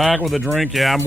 Pack with a drink. Yeah, I'm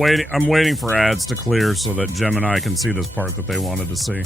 waiting for ads to clear so that Gemini can see this part that they wanted to see.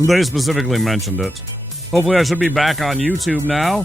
They specifically mentioned it. Hopefully I should be back on YouTube now.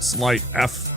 Slight F.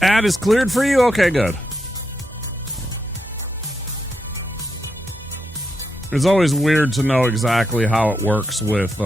Ad is cleared for you? Okay, good. It's always weird to know exactly how it works with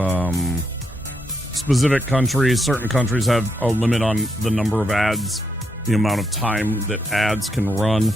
specific countries. Certain countries have a limit on the number of ads, the amount of time that ads can run.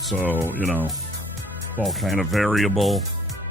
So, you know, all kind of variable.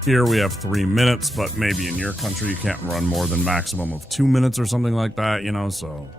Here we have 3 minutes, but maybe in your country you can't run more than maximum of 2 minutes or something like that, you know, so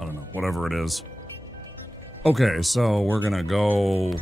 I don't know, whatever it is. Okay, so we're gonna go...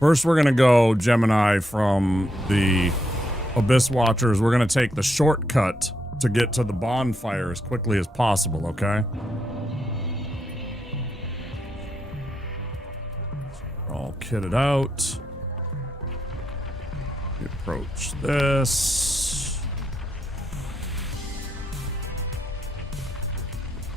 First, we're gonna go Gemini from the Abyss Watchers. We're gonna take the shortcut to get to the bonfire as quickly as possible, okay? We're all kitted out. We approach this.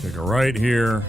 Take a right here.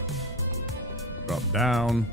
Drop down.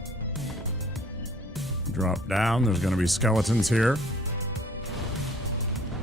Drop down. There's going to be skeletons here.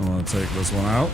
I want to take this one out.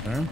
Okay.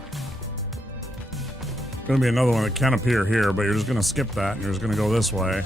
Going to be another one that can appear here, but you're just going to skip that and you're just going to go this way.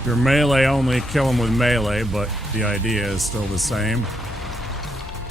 If you're melee only, kill him with melee, but the idea is still the same.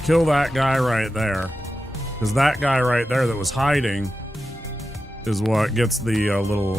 Kill that guy right there. Because that guy right there that was hiding is what gets the little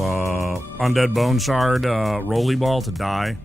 undead bone shard rolly ball to die,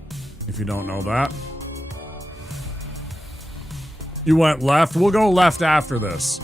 if you don't know that. You went left. We'll go left after this.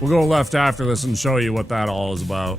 We'll go left after this and show you what that all is about.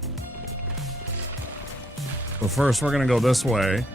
But first, we're going to go this way.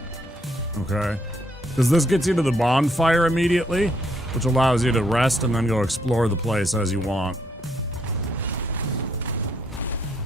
Okay. Because this gets you to the bonfire immediately, which allows you to rest and then go explore the place as you want.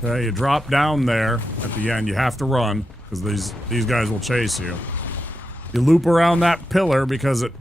Okay, you drop down there at the end. You have to run because these guys will chase you. You loop around that pillar because it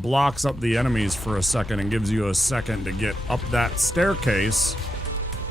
blocks up the enemies for a second and gives you a second to get up that staircase.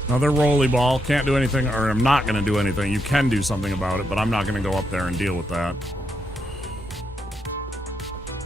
Another rolly ball. Can't do anything, or I'm not going to do anything. You can do something about it, but I'm not going to go up there and deal with that.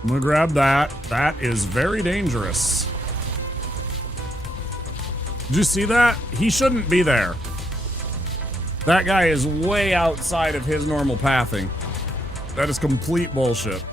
I'm going to grab that. That is very dangerous. Did you see that? He shouldn't be there. That guy is way outside of his normal pathing. That is complete bullshit.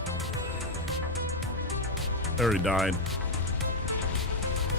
There he died.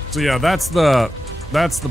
So yeah, that's the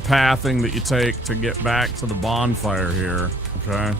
pathing that you take to get back to the bonfire here, okay?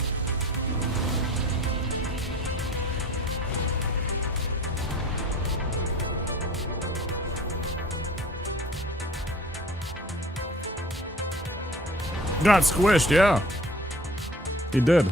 Got squished, yeah. He did.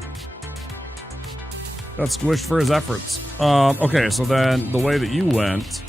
Got squished for his efforts. Okay, so then the way that you went,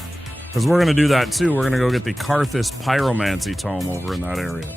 because we're going to do that too, we're going to go get the Deathless Pyromancy tome over in that area.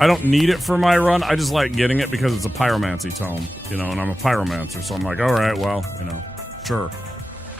I don't need it for my run, I just like getting it because it's a pyromancy tome, you know, and I'm a pyromancer, so I'm like, alright, well, you know, sure.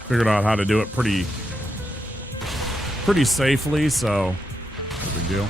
Figured out how to do it pretty safely, so no big deal.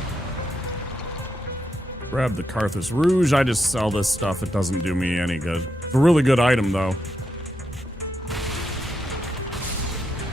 Grab the Deathless Rouge. I just sell this stuff. It doesn't do me any good. It's a really good item, though.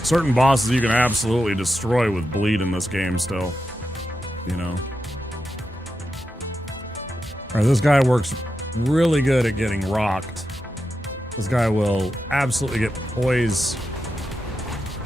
Certain bosses you can absolutely destroy with bleed in this game still. You know. Alright, this guy works really good at getting rocked. This guy will absolutely get poise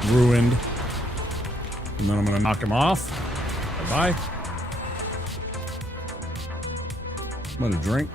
ruined. And then I'm going to knock him off. Bye-bye. I'm gonna drink.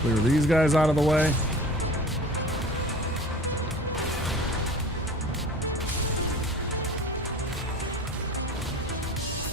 Clear these guys out of the way.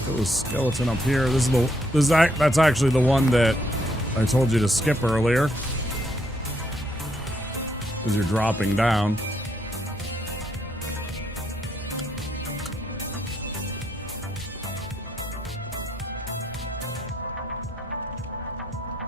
There was a skeleton up here. That's actually the one that I told you to skip earlier. Because you're dropping down.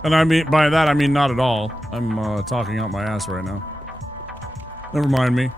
And I mean, by that, I mean not at all. I'm talking out my ass right now. Never mind me.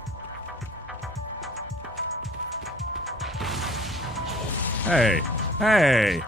Hey, hey.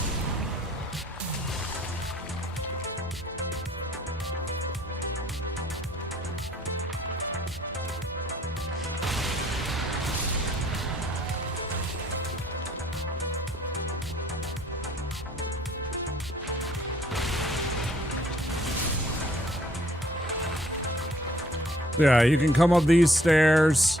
Yeah, you can come up these stairs.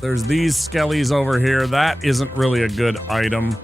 There's these skellies over here. That isn't really a good item.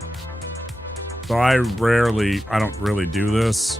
So I don't really do this.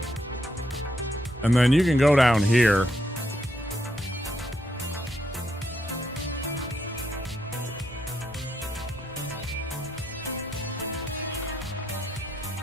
And then you can go down here.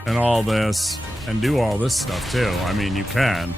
And all this. And do all this stuff too. I mean, you can.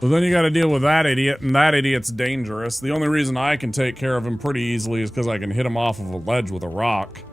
Well, then you got to deal with that idiot, and that idiot's dangerous. The only reason I can take care of him pretty easily is because I can hit him off of a ledge with a rock.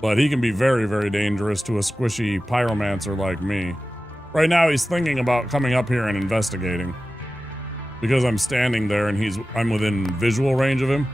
But he can be very, very dangerous to a squishy pyromancer like me. Right now, he's thinking about coming up here and investigating. Because I'm standing there and I'm within visual range of him.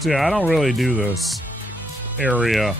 So yeah, I don't really do this area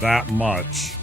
that much.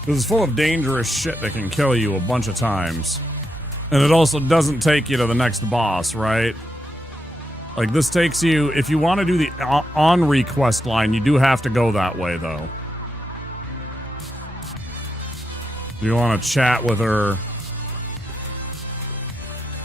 Because it's full of dangerous shit that can kill you a bunch of times. And it also doesn't take you to the next boss, right? Like, this takes you... If you want to do the Henri quest line, you do have to go that way, though. You want to chat with her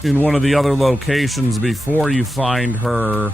in one of the other locations before you find her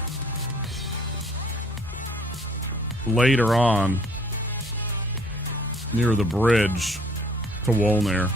later on near the bridge to Wolnir.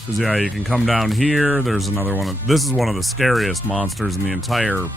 Because yeah, you can come down here. There's another one. This is one of the scariest monsters in the entire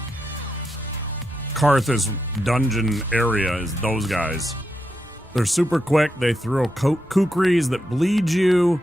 Karthus dungeon area is those guys. They're super quick. They throw kukris that bleed you.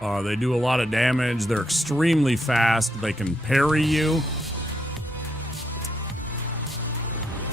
They do a lot of damage. They're extremely fast. They can parry you.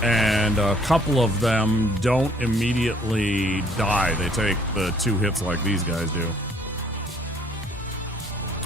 And a couple of them don't immediately die. They take the 2 hits like these guys do.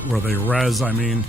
Where they res, I mean.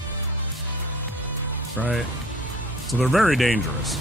Right? So they're very dangerous.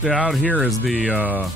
Yeah, out here is the,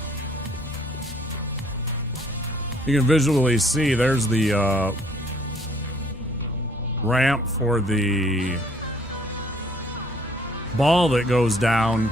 you can visually see there's the, ramp for the ball that goes down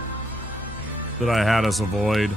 that I had us avoid.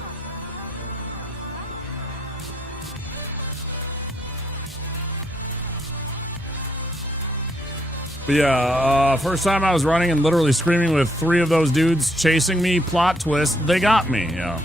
But yeah, first time I was running and literally screaming with 3 of those dudes chasing me, plot twist, they got me, yeah.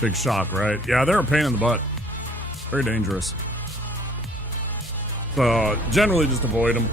Big shock, right? Yeah, they're a pain in the butt. Very dangerous. So, generally just avoid them.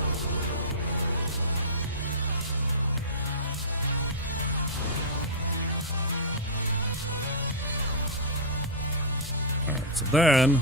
Alright, so then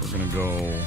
we're gonna go.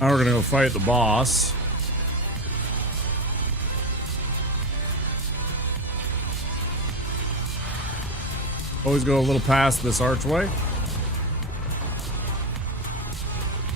Now we're gonna go fight the boss. Always go a little past this archway.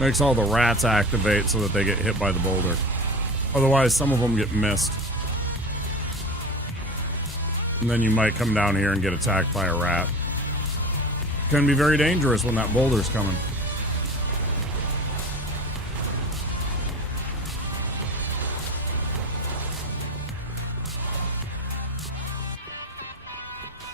Makes all the rats activate so that they get hit by the boulder. Otherwise, some of them get missed. And then you might come down here and get attacked by a rat. Can be very dangerous when that boulder's coming.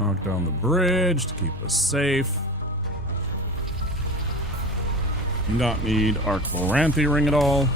Knock down the bridge to keep us safe. Do not need our Chloranthy ring at all.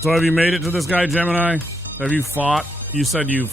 So have you made it to this guy, Gemini? Have you fought? You said you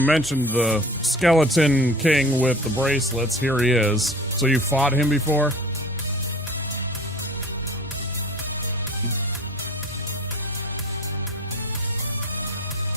mentioned the skeleton king with the bracelets. Here he is. So you fought him before?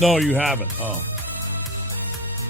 No, you haven't. Oh.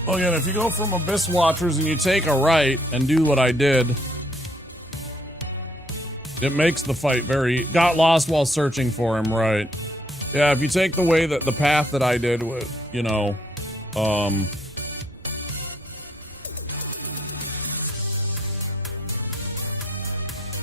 Well, yeah, if you go from Abyss Watchers and you take a right and do what I did, it makes the fight very... Got lost while searching for him, right. Yeah, if you take the way that the path that I did with, you know,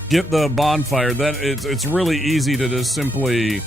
get the bonfire, then it's really easy to just simply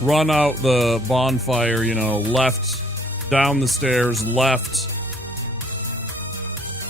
run out the bonfire, you know, left, down the stairs, left,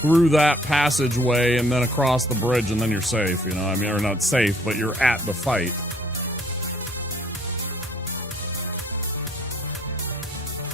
through that passageway, and then across the bridge, and then you're safe, you know, I mean, or not safe, but you're at the fight.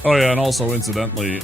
Oh yeah, and also, incidentally,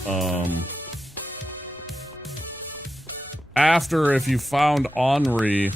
after, if you found Henri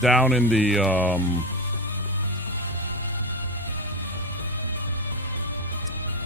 down in the,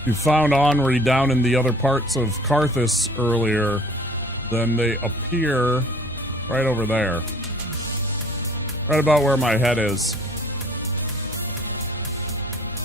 you found Henri down in the other parts of Karthus earlier, then they appear right over there. Right about where my head is.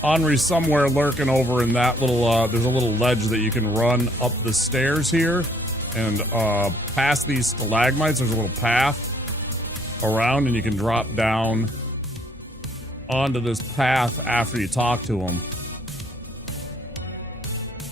Henri's somewhere lurking over in that little, there's a little ledge that you can run up the stairs here, and past these stalagmites, there's a little path around, and you can drop down onto this path after you talk to him.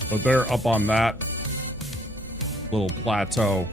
But they're up on that little plateau.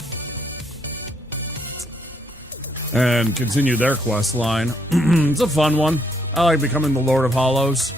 And continue their quest line. It's a fun one. I like becoming the Lord of Hollows.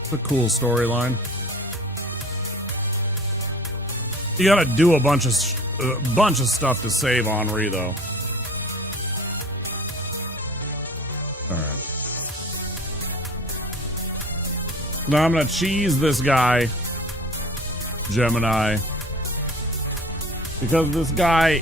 It's a cool storyline. You gotta do a bunch of stuff to save Henri, though. Alright. Now I'm gonna cheese this guy, Gemini, because this guy,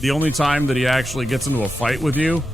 the only time that he actually gets into a fight with you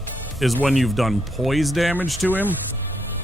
is when you've done poise damage to him.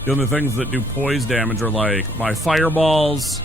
The only things that do poise damage are like my fireballs,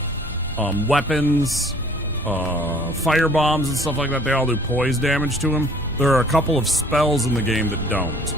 weapons, fire bombs and stuff like that. They all do poise damage to him. There are a couple of spells in the game that don't.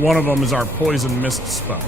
One of them is our poison mist spell.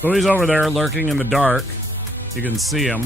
So he's over there lurking in the dark. You can see him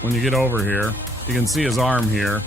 when you get over here. You can see his arm here.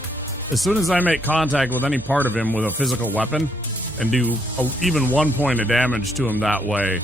As soon as I make contact with any part of him with a physical weapon and do even 1 point of damage to him that way,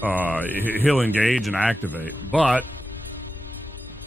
he'll engage and activate. But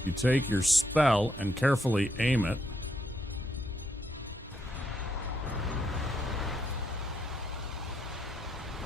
you take your spell and carefully aim it.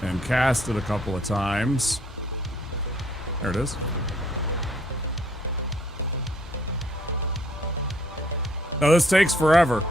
And cast it a couple of times. There it is. Now this takes forever.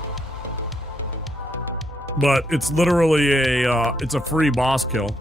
But it's literally it's a free boss kill.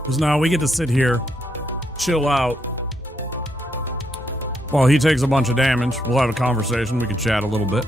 Because now we get to sit here, chill out, while he takes a bunch of damage. We'll have a conversation, we can chat a little bit.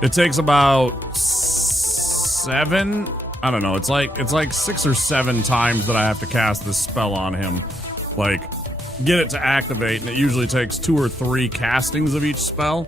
It takes about 7, I don't know, it's like 6 or 7 times that I have to cast this spell on him. Like, get it to activate, and it usually takes 2 or 3 castings of each spell.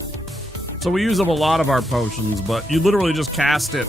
So we use up a lot of our potions, but you literally just cast it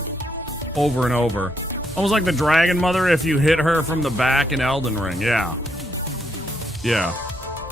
over and over. Almost like the Dragon Mother if you hit her from the back in Elden Ring, yeah. Yeah.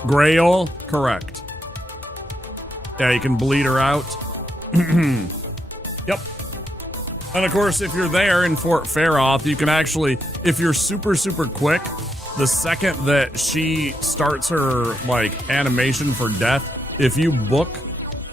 Grail, correct. Yeah, you can bleed her out. Yep. And of course, if you're there in Fort Faroth, you can actually, if you're super, super quick, the second that she starts her, like, animation for death, if you book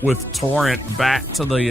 with Torrent back to the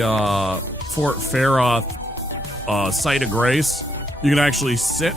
Fort Faroth Site of Grace, you can actually sit.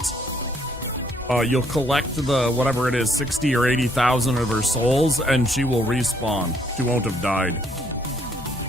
You'll collect the, whatever it is, 60 or 80,000 of her souls, and she will respawn. She won't have died.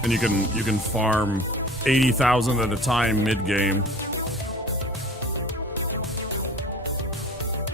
And you can farm 80,000 at a time mid-game.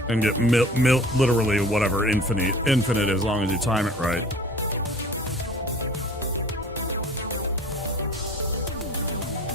And get literally whatever, infinite as long as you time it right.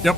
Yep.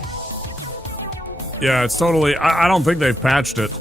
Yeah, it's totally, I don't think they've patched it.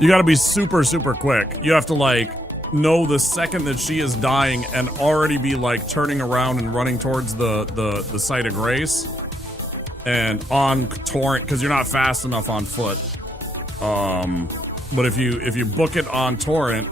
You gotta be super, super quick. You have to, like, know the second that she is dying and already be, like, turning around and running towards the Site of Grace. And on Torrent, because you're not fast enough on foot. But if you book it on Torrent...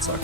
Sorry.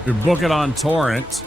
If you book it on Torrent...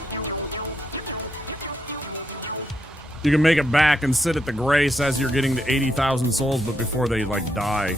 You can make it back and sit at the Grace as you're getting the 80,000 souls, but before they, like, die.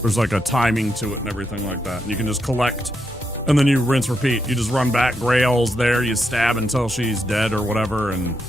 There's, like, a timing to it and everything like that. And you can just collect, and then you rinse, repeat. You just run back, Grail's there, you stab until she's dead or whatever, and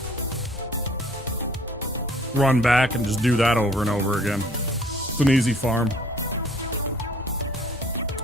run back and just do that over and over again. It's an easy farm.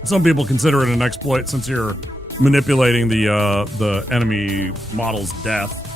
Some people consider it an exploit since you're manipulating the enemy model's death.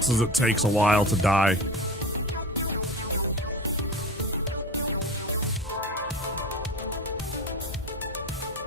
Since it takes a while to die.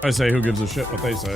I say, who gives a shit what they say?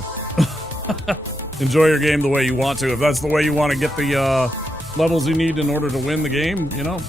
Enjoy your game the way you want to. If that's the way you want to get the levels you need in order to win the game, you know,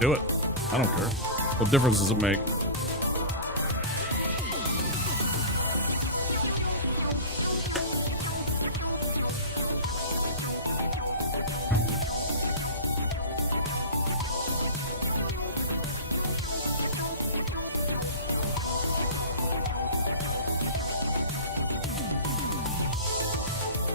do it. I don't care. What difference does it make?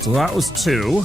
So that was 2.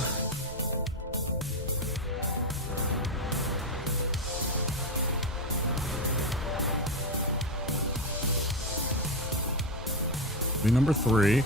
Be number 3.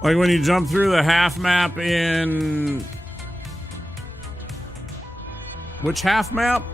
Like when you jump through the half map in... Which half map?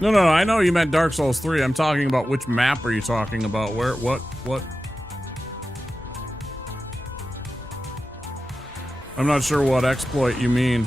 No, no, I know you meant Dark Souls 3. I'm talking about which map are you talking about? Where, what? I'm not sure what exploit you mean.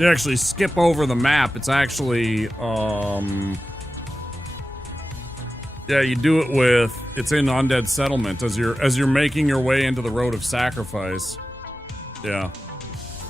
You actually skip over the map. It's actually, yeah, you do it with, it's in Undead Settlement as you're making your way into the Road of Sacrifice. Yeah.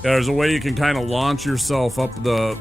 There's a way you can kind of launch yourself up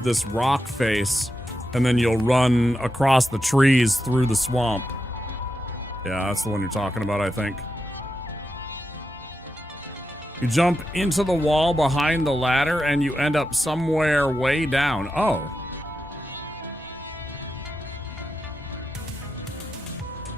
this rock face, and then you'll run across the trees through the swamp. Yeah, that's the one you're talking about, I think. You jump into the wall behind the ladder and you end up somewhere way down. Oh.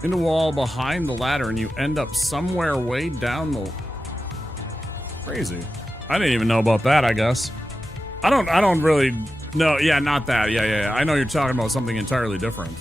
In the wall behind the ladder and you end up somewhere way down the... Crazy. I didn't even know about that, I guess. I don't really... No, yeah, not that. Yeah. I know you're talking about something entirely different.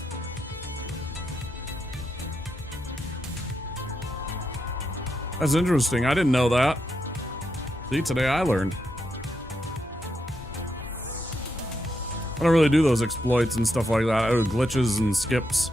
That's interesting. I didn't know that. See, today I learned. I don't really do those exploits and stuff like that. I do glitches and skips.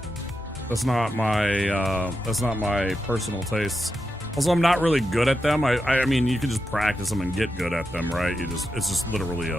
That's not my personal tastes. Also, I'm not really good at them. I mean, you can just practice them and get good at them, right? It's just literally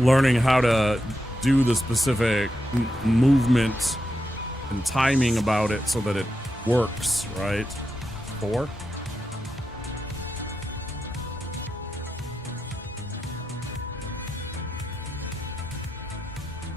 learning how to do the specific movement and timing about it so that it works, right? 4.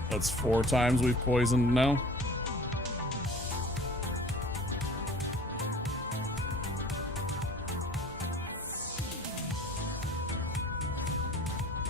That's 4 times we've poisoned now.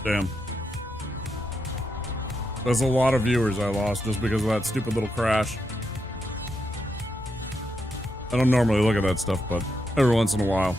Damn. That's a lot of viewers I lost just because of that stupid little crash. I don't normally look at that stuff, but every once in a while.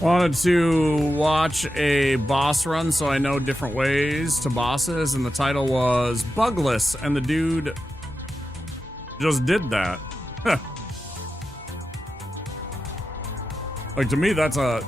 Wanted to watch a boss run so I know different ways to bosses, and the title was Bugless, and the dude just did that. Like, to me, that's a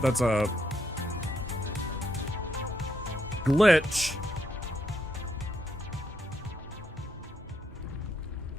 glitch.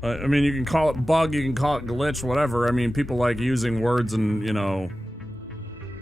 I mean, you can call it bug, you can call it glitch, whatever. I mean, people like using words and, you know,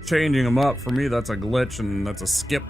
changing them up. For me, that's a glitch and that's a skip.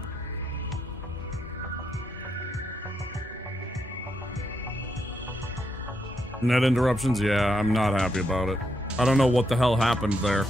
Net interruptions? Yeah, I'm not happy about it. I don't know what the hell happened there.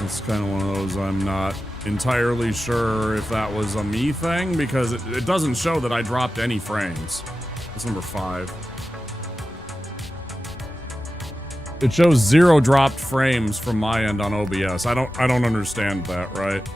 It's kind of one of those, I'm not entirely sure if that was a me thing, because it doesn't show that I dropped any frames. That's number 5. It shows 0 dropped frames from my end on OBS. I don't understand that, right?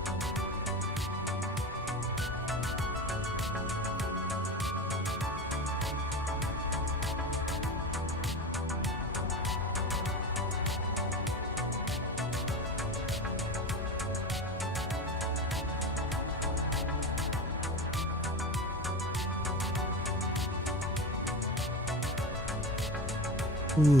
Ooh.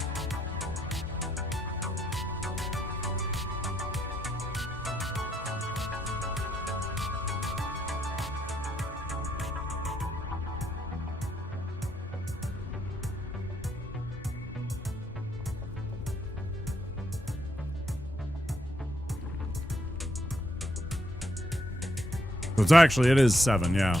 It's actually, it is 7, yeah.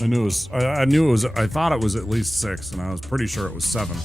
I knew it was, I thought it was at least 6, and I was pretty sure it was 7.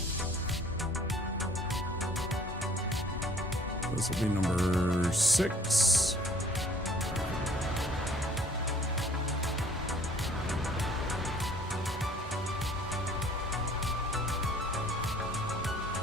This will be number 6.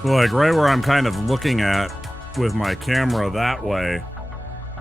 Like right where I'm kind of looking at with my camera that way,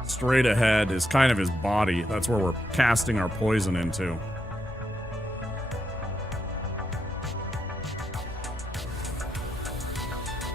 straight ahead is kind of his body. That's where we're casting our poison into.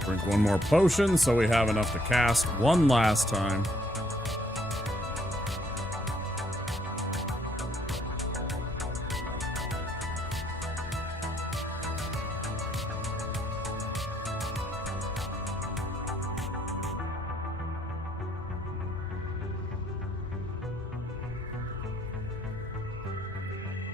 Drink one more potion so we have enough to cast one last time.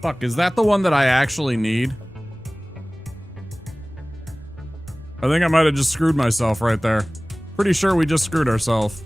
Fuck, is that the one that I actually need? I think I might have just screwed myself right there. Pretty sure we just screwed ourselves.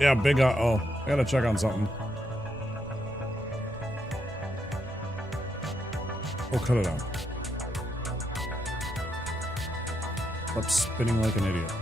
Yeah, big, oh, I gotta check on something. Oh, cut it out. Stop spinning like an idiot.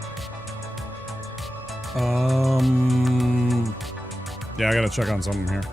Yeah, I gotta check on something here.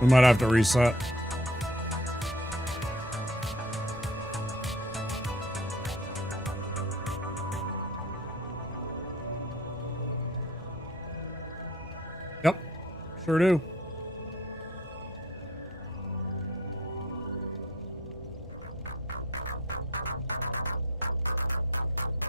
We might have to reset. Yep, sure do.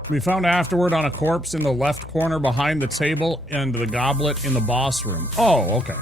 We found afterward on a corpse in the left corner behind the table and the goblet in the boss room. Oh, okay.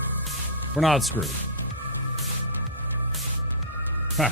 We're not screwed. Huh.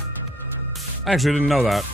I actually didn't know that.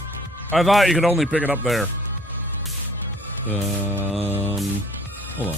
I thought you could only pick it up there. Hold on.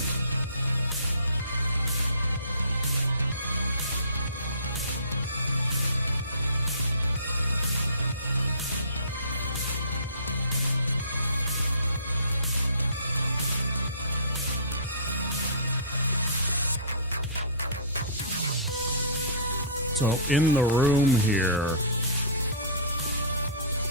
So in the room here,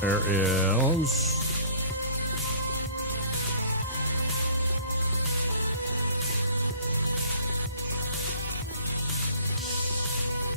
there is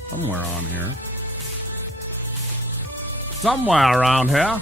somewhere on here, somewhere around here.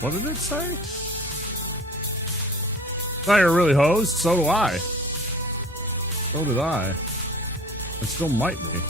What did it say? Thought you were really hosed? So do I. So did I. It still might be.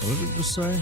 What did it just say?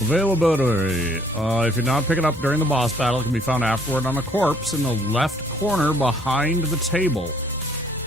Availability. If you're not picking up during the boss battle, it can be found afterward on a corpse in the left corner behind the table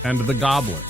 and the goblet.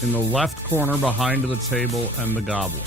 In the left corner behind the table and the goblet.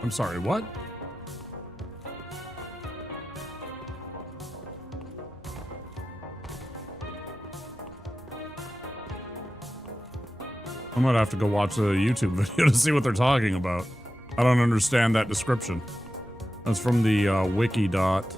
I'm sorry, what? I'm gonna have to go watch the YouTube video to see what they're talking about. I don't understand that description. That's from the wiki dot.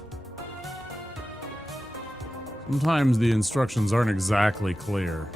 Sometimes the instructions aren't exactly clear.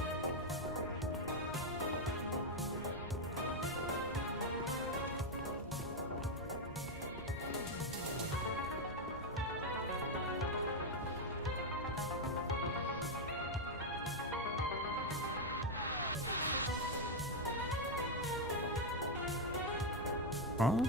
Huh?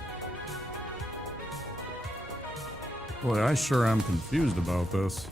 Boy, I sure am confused about this.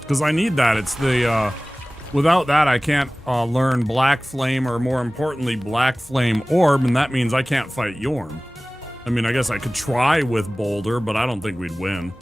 Because I need that. It's the, without that I can't learn Black Flame, or more importantly, Black Flame Orb, and that means I can't fight Yorm. I mean, I guess I could try with Boulder, but I don't think we'd win.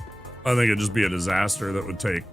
I think it'd just be a disaster that would take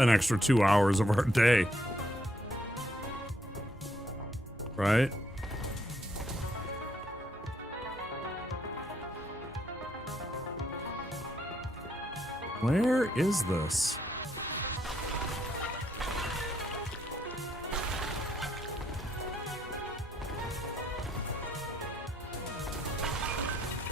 an extra 2 hours of our day. Right? Where is this?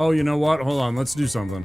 Oh, you know what? Hold on, let's do something.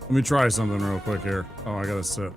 Let me try something real quick here. Oh, I gotta sit.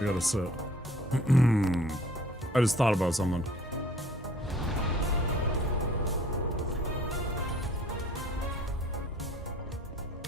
I gotta sit. I just thought about something.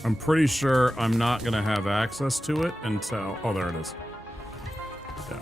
I'm pretty sure I'm not gonna have access to it until... Oh, there it is. Yeah.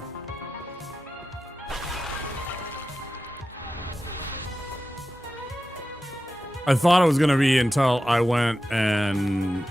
I thought it was gonna be until I went and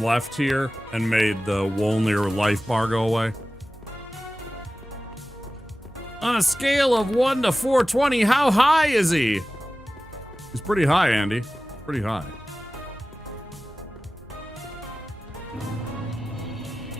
left here and made the Wolnir life bar go away. On a scale of 1 to 420, how high is he? He's pretty high, Andy. Pretty high.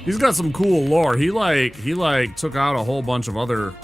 He's got some cool lore. He like took out a whole bunch of other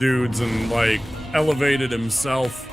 dudes and like elevated himself.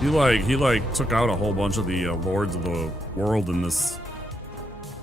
He like took out a whole bunch of the lords of the world in this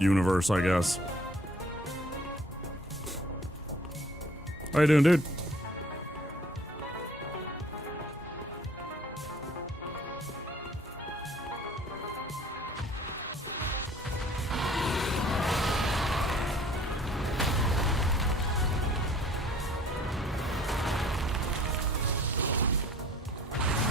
universe, I guess. How you doing, dude?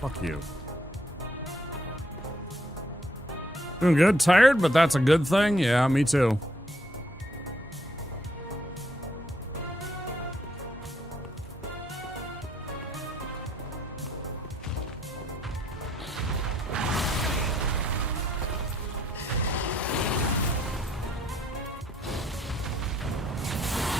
Fuck you. Doing good? Tired, but that's a good thing? Yeah, me too.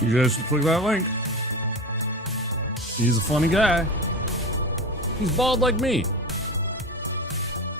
You guys should click that link. He's a funny guy. He's bald like me.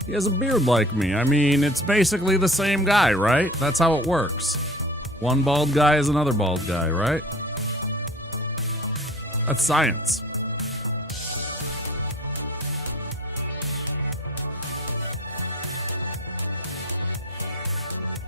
He has a beard like me. I mean, it's basically the same guy, right? That's how it works. One bald guy is another bald guy, right? That's science.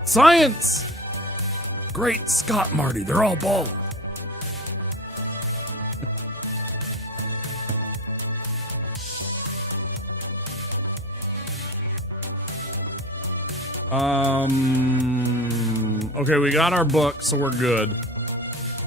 Science! Great Scott, Marty, they're all bald. Okay, we got our book, so we're good.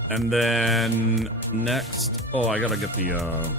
And then next, oh, I gotta get the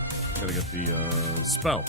spell.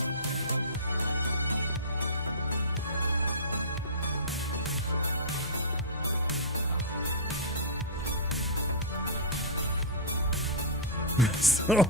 So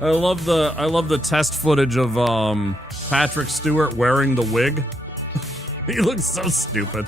I love the test footage of Patrick Stewart wearing the wig. He looks so stupid.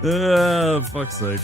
Fuck's sake.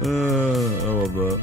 I love that.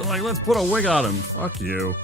Like, let's put a wig on him. Fuck you.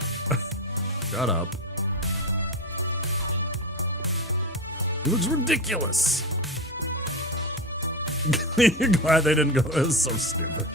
Shut up. He looks ridiculous. You're glad they didn't go. It was so stupid.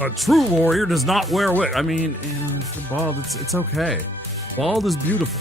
A true warrior does not wear a wig. I mean, if you're bald, it's okay. Bald is beautiful.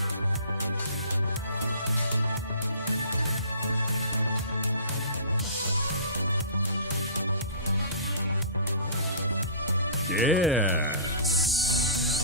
Yes.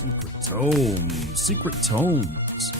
Secret tomes. Secret tomes.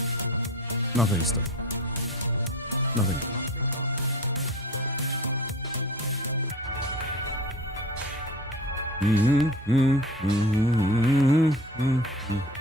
Nothing still. Nothing.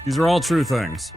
These are all true things.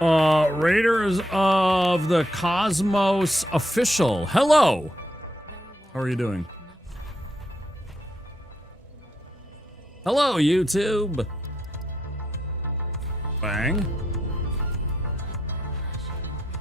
Raiders of the Cosmos official. Hello. How are you doing? Hello, YouTube. Bang.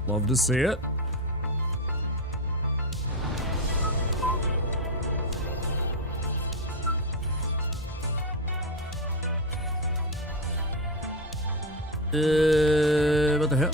Love to see it. What the hell?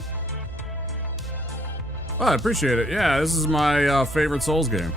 Oh, I appreciate it. Yeah, this is my favorite Souls game.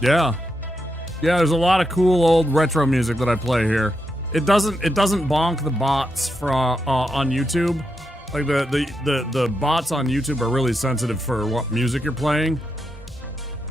Yeah. Yeah, there's a lot of cool old retro music that I play here. It doesn't bonk the bots from on YouTube. Like the bots on YouTube are really sensitive for what music you're playing.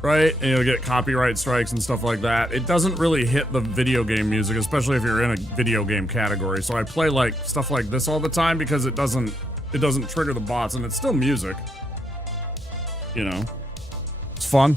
Right? And you'll get copyright strikes and stuff like that. It doesn't really hit the video game music, especially if you're in a video game category. So I play like stuff like this all the time because it doesn't trigger the bots, and it's still music. You know. It's fun.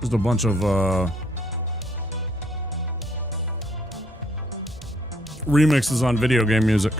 Just a bunch of remixes on video game music.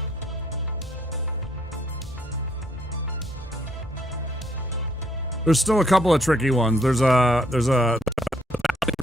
There's still a couple of tricky ones. There's a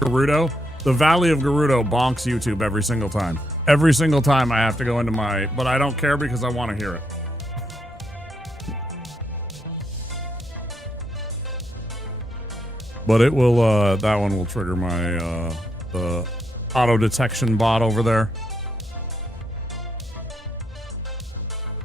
Gerudo. The Valley of Gerudo bonks YouTube every single time. Every single time I have to go into my, but I don't care because I want to hear it. But it will, that one will trigger my, the auto detection bot over there.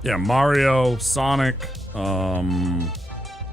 Yeah, Mario, Sonic,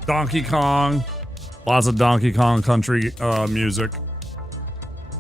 Donkey Kong, lots of Donkey Kong Country music,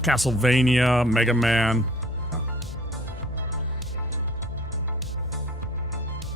Castlevania, Mega Man.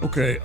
Okay,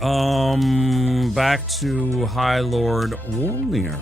back to High Lord Wolnir.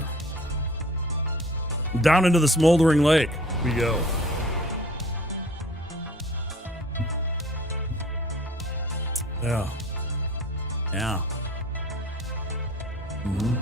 Down into the smoldering lake we go. Yeah. Yeah. Mm-hmm.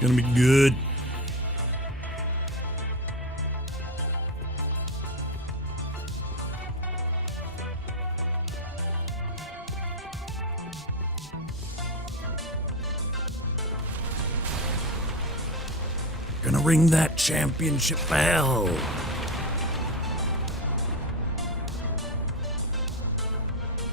Gonna be good. ring that championship bell.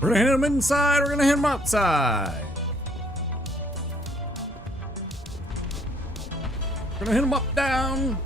We're gonna hit him inside, we're gonna hit him outside. We're gonna hit him up, down.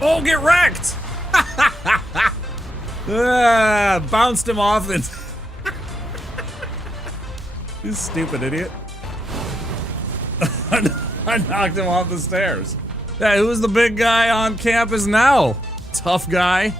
Oh, get wrecked! Bounced him off and you stupid idiot. I knocked him off the stairs. Yeah, who's the big guy on campus now? Tough guy.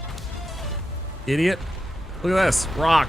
Idiot. Look at this. Rock.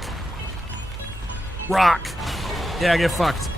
Rock. Yeah, get fucked.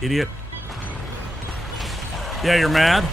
Idiot. Yeah, you're mad?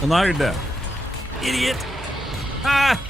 Well, now you're dead. Idiot. Ah!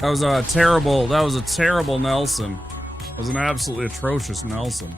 That was a terrible Nelson. That was an absolutely atrocious Nelson.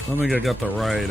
I don't think I got the right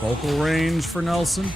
vocal range for Nelson.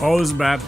Oh, this is bad.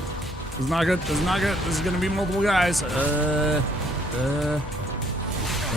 This is not good. This is not good. This is gonna be multiple guys. Don't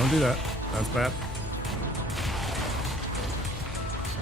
do that. That's bad.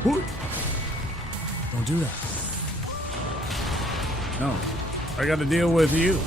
Ooh. Don't do that. No. I gotta deal with you.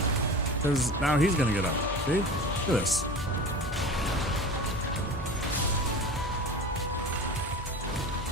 Because now he's gonna get up. See? Look at this.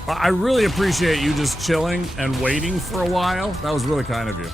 I really appreciate you just chilling and waiting for a while. That was really kind of you.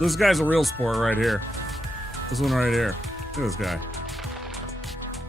This guy's a real sport right here. This one right here. Look at this guy.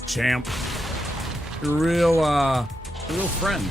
Champ. You're a real friend.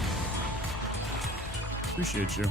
Appreciate you.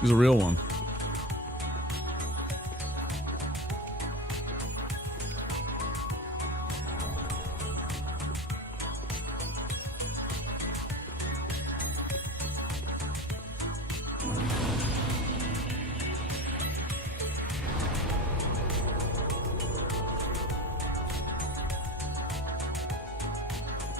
He's a real one.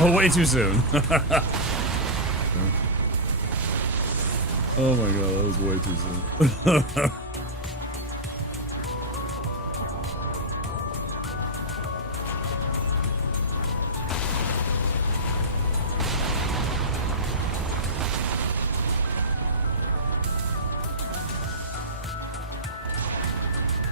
Oh, way too soon. Oh my god, that was way too soon.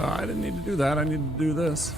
I didn't need to do that. I need to do this.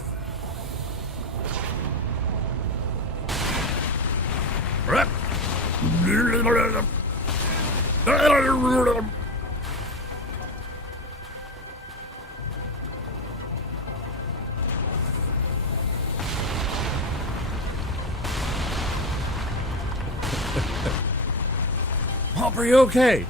Hop, are you okay?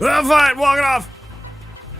I'm fine, walking off.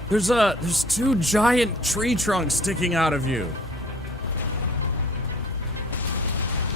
There's two giant tree trunks sticking out of you.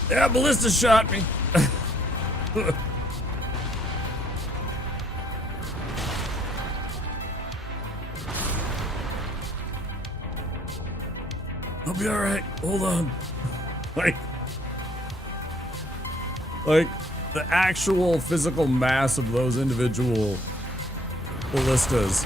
Yeah, ballista shot me. I'll be alright. Hold on. Like the actual physical mass of those individual ballistas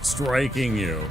striking you.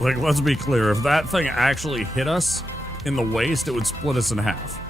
Like, let's be clear. If that thing actually hit us in the waist, it would split us in half.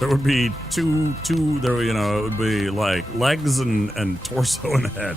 There would be there, you know, it would be like legs and torso and head.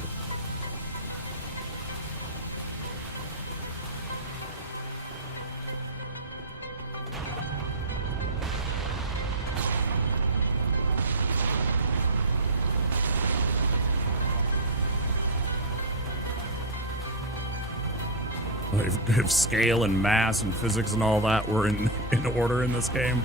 If scale and mass and physics and all that were in order in this game.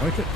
I like it.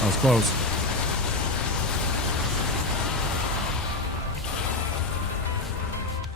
That was close.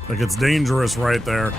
Like, it's dangerous right there.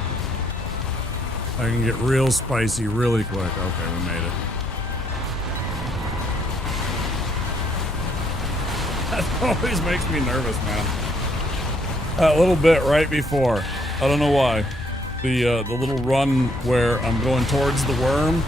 I can get real spicy really quick. Okay, we made it. That always makes me nervous, man. That little bit right before. I don't know why. The little run where I'm going towards the worm,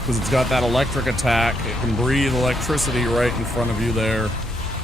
because it's got that electric attack. It can breathe electricity right in front of you there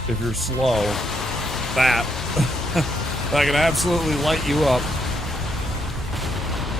if you're slow. That. That can absolutely light you up.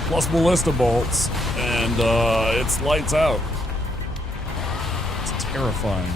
Plus ballista bolts, and it's lights out. It's terrifying.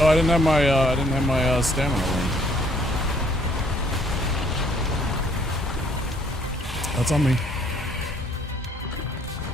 Oh, I didn't have my stamina ring. That's on me.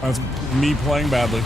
That's me playing badly.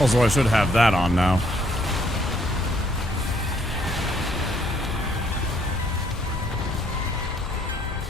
Also, I should have that on now.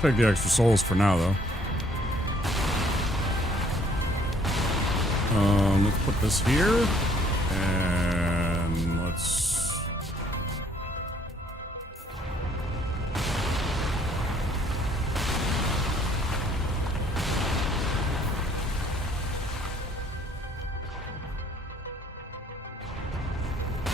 Take the extra souls for now, though. Let's put this here, and let's...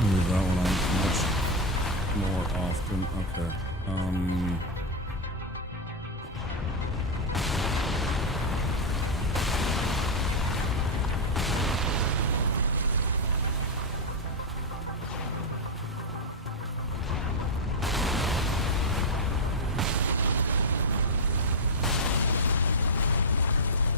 Move that one on much more often. Okay.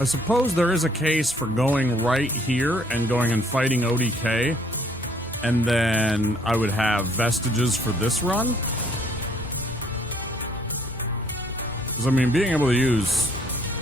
I suppose there is a case for going right here and going and fighting ODK, and then I would have vestiges for this run. Because, I mean, being able to use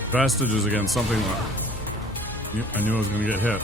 vestiges against something that I knew I was going to get hit.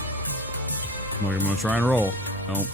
I'm like, I'm going to try and roll. Nope.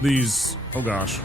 These... Oh, gosh.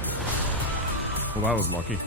Well, that was lucky.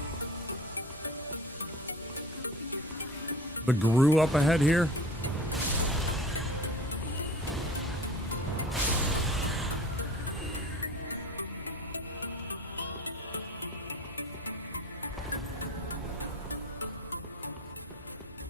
The Gru up ahead here.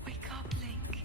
Wake up, Link.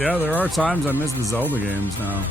Yeah, there are times I miss the Zelda games now.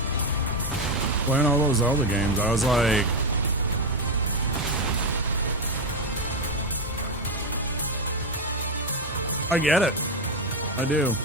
Playing all those Zelda games, I was like... I get it. I do.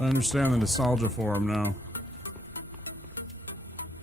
I understand the nostalgia for them now.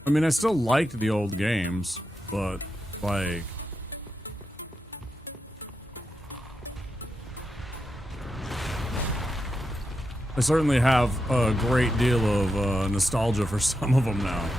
I mean, I still liked the old games, but, like... I certainly have a great deal of nostalgia for some of them now.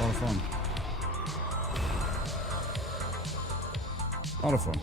A lot of fun. A lot of fun.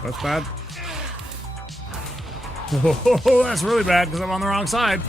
That's bad. Oh, that's really bad because I'm on the wrong side.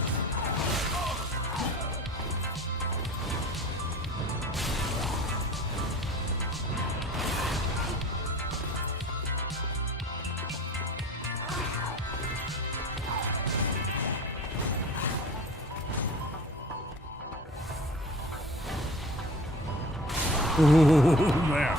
Oh, man.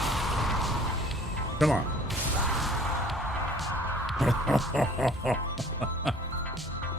Come on.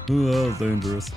Ooh, that was dangerous.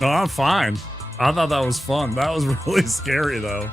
No, I'm fine. I thought that was fun. That was really scary, though.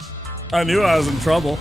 I knew I was in trouble.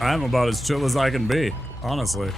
I'm about as chill as I can be, honestly.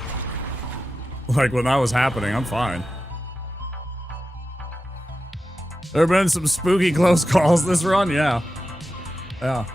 Like, when that was happening, I'm fine. There have been some spooky close calls this run, yeah. Yeah.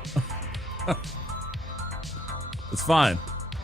It's fine.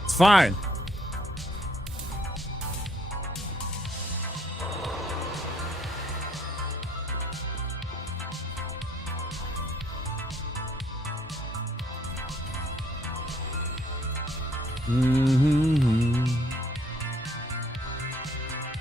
It's fine.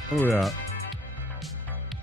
What are we at?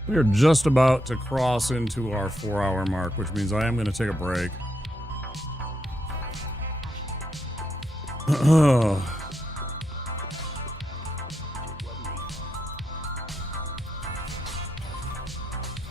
We are just about to cross into our 4-hour mark, which means I am going to take a break.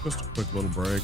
Just a quick little break.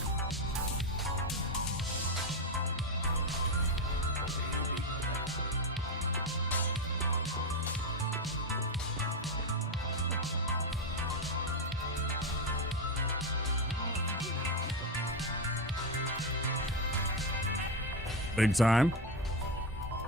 Big time.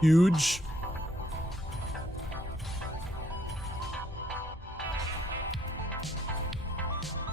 Huge.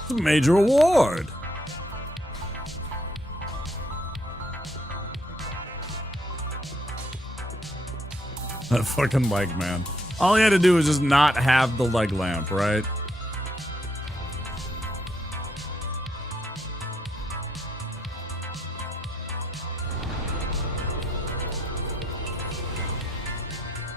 It's a major award. That fucking leg, man. All he had to do was just not have the leg lamp, right?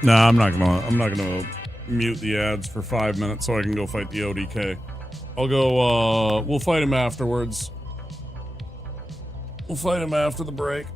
Nah, I'm not gonna mute the ads for 5 minutes so I can go fight the ODK. I'll go, we'll fight him afterwards. We'll fight him after the break.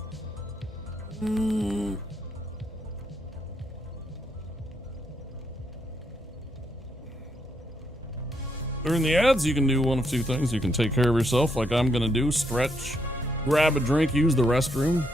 During the ads, you can do one of two things. You can take care of yourself like I'm gonna do, stretch, grab a drink, use the restroom.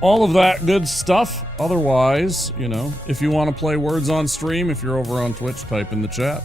All of that good stuff. Otherwise, you know, if you want to play words on stream, if you're over on Twitch, type in the chat.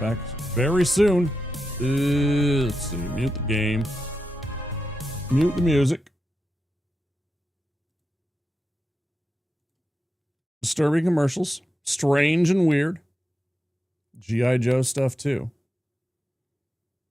Back very soon. Let's see, mute the game. Mute the music. Disturbing commercials. Strange and weird. G.I. Joe stuff too.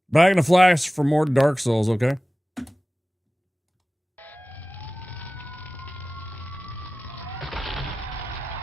Back in a flash for more Dark Souls, okay?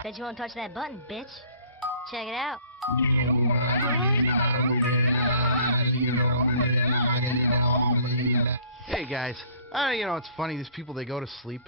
Bet you won't touch that button, bitch. Check it out. Hey guys, you know, it's funny, these people, they go to sleep.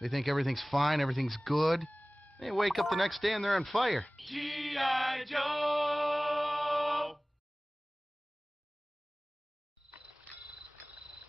They think everything's fine, everything's good. They wake up the next day and they're on fire. G.I. Joe!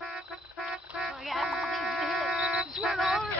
Oh my God, everything's been hit. It's run all over.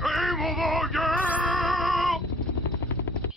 Game over, yeah!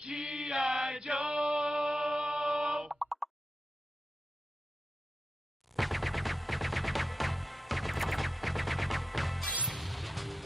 G.I. Joe!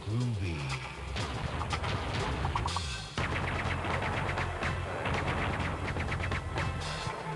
Groovy.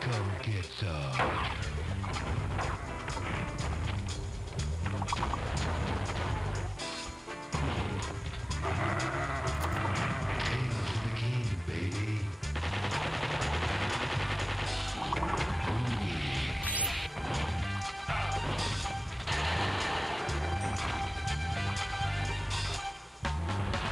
Come get some.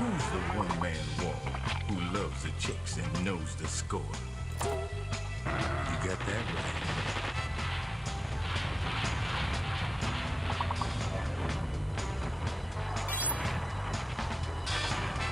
Who's the one-man wall who loves the chicks and knows the score? You got that right.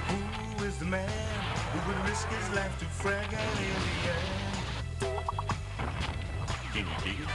Who is the man who would risk his life to frag out in the end? Can you dig it?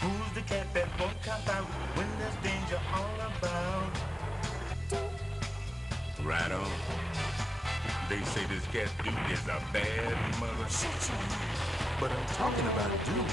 Who's the cat that won't cop out when there's danger all about? Right on. They say this cat dude is a bad mother. But I'm talking about dude.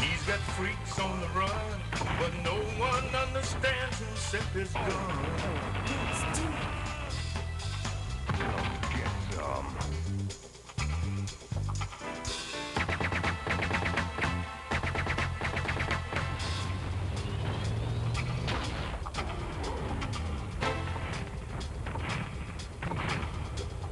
He's got freaks on the run, but no one understands except his gun. Come get some.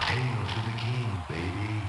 Hail to the king, baby.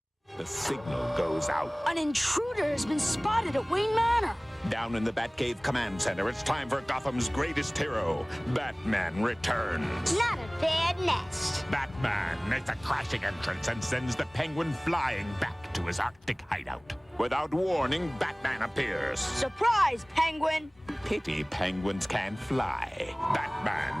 The signal goes out. An intruder has been spotted at Wayne Manor. Down in the Batcave Command Center, it's time for Gotham's greatest hero. Batman returns. Not a bad nest. Batman makes a crashing entrance and sends the Penguin flying back to his Arctic hideout. Without warning, Batman appears. Surprise, Penguin! Pity penguins can't fly. Batman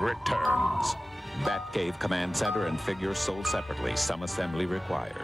returns. Batcave Command Center and figures sold separately. Some assembly required.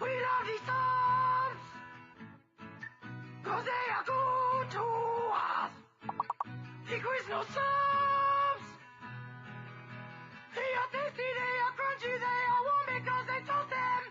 We love these songs! 'Cause they are good to us! Secrets no subs! They are tasty, they are crunchy, they are warm because they toast them!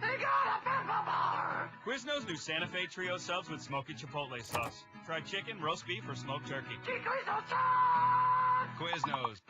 They got a pepper bar! Quiznos new Santa Fe Trio subs with smoky chipotle sauce. Fried chicken, roast beef, or smoked turkey. Secrets no subs! Quiznos.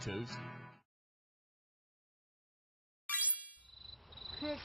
Toast.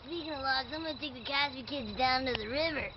Speaking of logs, I'm gonna take the Cosby kids down to the river.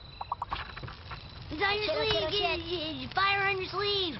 It's on your sleeve, get fire on your sleeve.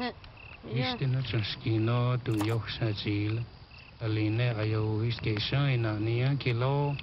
Yeah. Istino Transkino to Yoksajil. Aline Ayo Station Nia Kilo.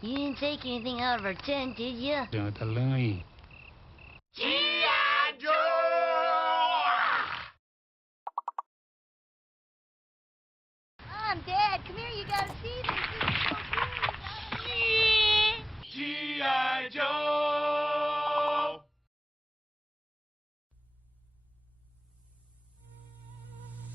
You didn't take anything out of our tent, did ya? Talai. G.I. Joe! Mom, Dad, come here, you gotta see this. This is so cool. G.I. Joe!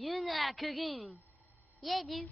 You're not cooking. Yeah, dude.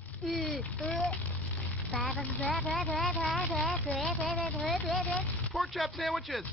Pork chop sandwiches.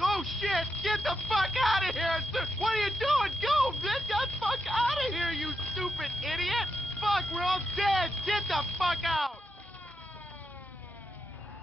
Oh shit! Get the fuck out of here! What are you doing? Go! Get the fuck out of here, you stupid idiot! Fuck, we're all dead! Get the fuck out!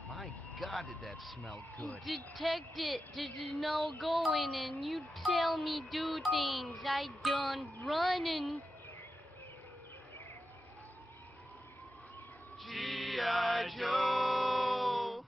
My God, did that smell good? Detect it. There's no going, and you tell me do things. I done running. G.I. Joe!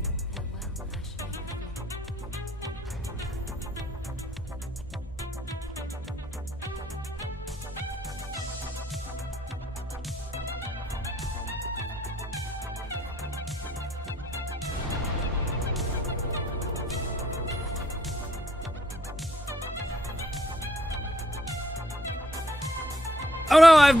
Oh no, I've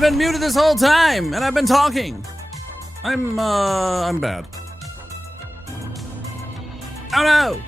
been muted this whole time, and I've been talking. I'm bad. Oh no!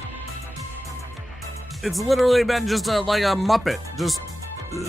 It's literally been just like a Muppet. Just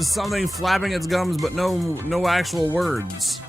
something flapping its gums, but no actual words.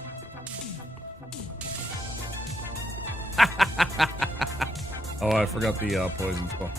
Oh, I forgot the poison spell.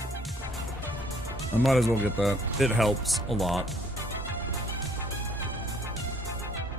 I might as well get that. It helps a lot.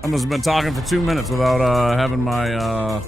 I must have been talking for 2 minutes without having my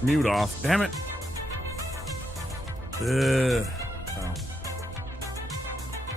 mute off. Damn it. Oh.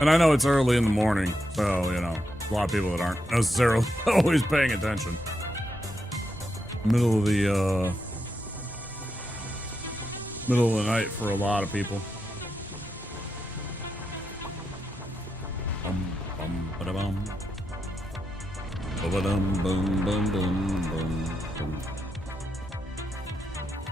And I know it's early in the morning, so, you know, a lot of people that aren't necessarily always paying attention. Middle of the night for a lot of people. Ba-da-bum. Ba-ba-dum, bum, bum, bum, bum, bum.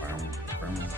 Bum, bum, bum, bum.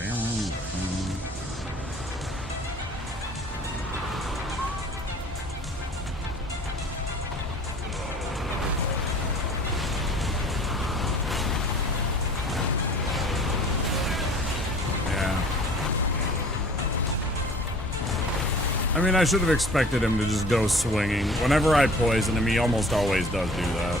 I mean, I should have expected him to just go swinging. Whenever I poison him, he almost always does do that.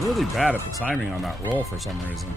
Really bad at the timing on that roll for some reason.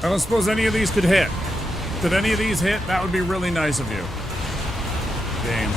I don't suppose any of these could hit. Did any of these hit? That would be really nice of you. Game.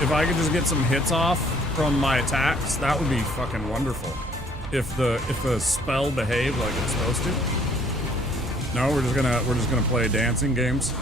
If I could just get some hits off from my attacks, that would be fucking wonderful. If the spell behaved like it's supposed to. No, we're just gonna play dancing games.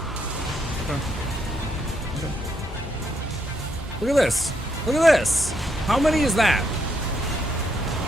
Okay. Okay. Look at this. Look at this. How many is that?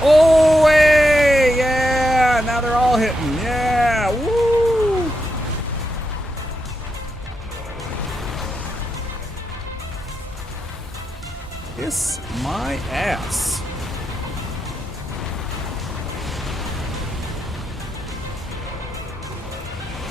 Oh, hey, yeah, now they're all hitting, yeah, woo! Kiss my ass.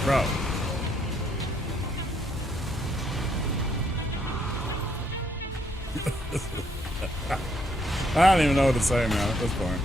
Bro. I don't even know what to say, man, at this point.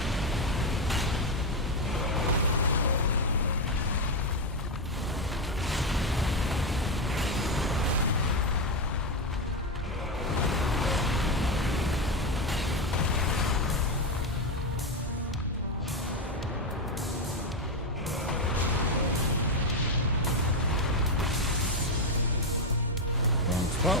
Well,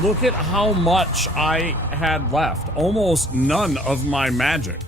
look at how much I had left. Almost none of my magic.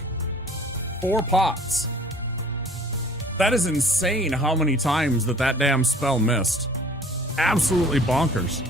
4 pots. That is insane how many times that damn spell missed. Absolutely bonkers.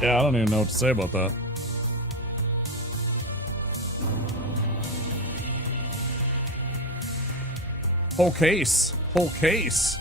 Yeah, I don't even know what to say about that. Whole case. Whole case.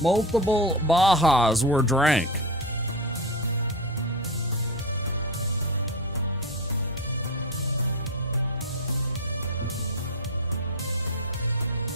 Multiple Bajas were drank.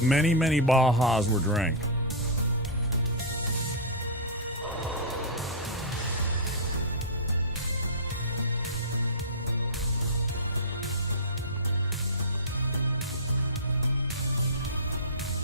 Many, many Bajas were drank.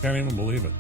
Can't even believe it.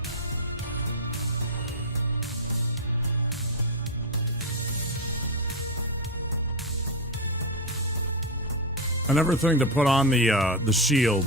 I never think to put on the shield,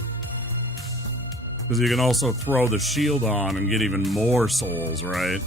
because you can also throw the shield on and get even more souls, right?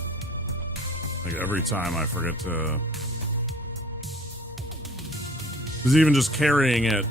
Like every time I forget to, because even just carrying it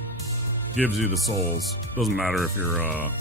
gives you the souls. Doesn't matter if you're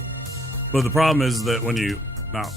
but the problem is that when you now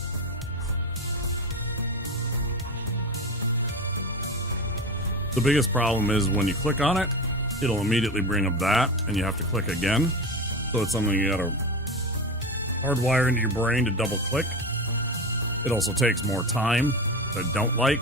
the biggest problem is when you click on it, it'll immediately bring up that, and you have to click again. So it's something you gotta hardwire into your brain to double click. It also takes more time, which I don't like.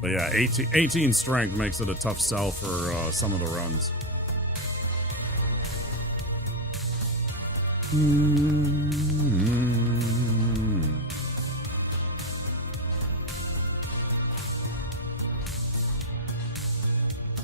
But yeah, 18 strength makes it a tough sell for some of the runs.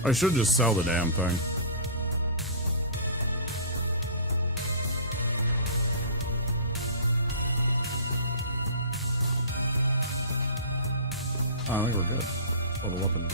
I should just sell the damn thing. I think we're good. Level up and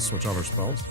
switch out our spells.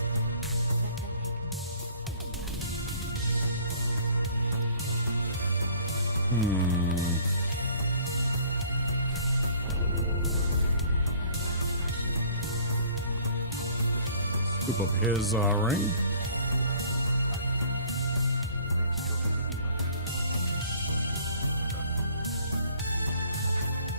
Scoop up his ring.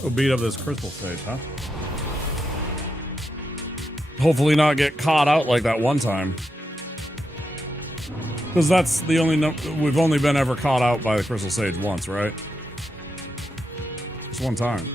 We'll beat up this crystal stage, huh? Hopefully not get caught out like that one time. Because that's the only we've only been ever caught out by the crystal sage once, right? Just one time.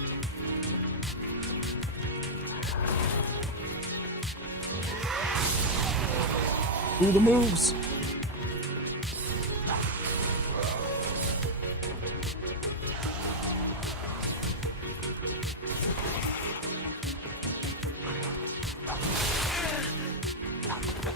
Do the moves.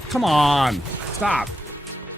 Come on. Stop.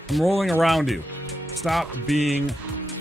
I'm rolling around you. Stop being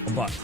a butt.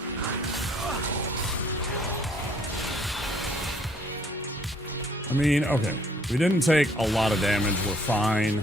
I mean, okay. We didn't take a lot of damage. We're fine.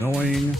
Annoying.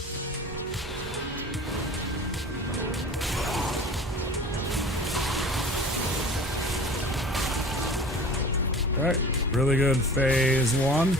Alright. Really good phase one.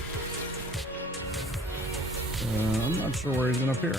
I'm not sure where he's going to appear.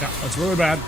Yeah, that's really bad.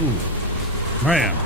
Ooh. Man.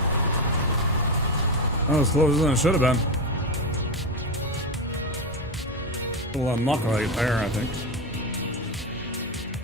That was closer than it should have been. A little unluck right there, I think.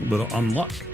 A little bit of unluck.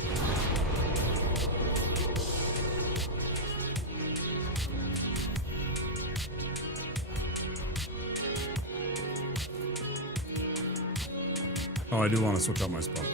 Oh, I do want to switch out my spell.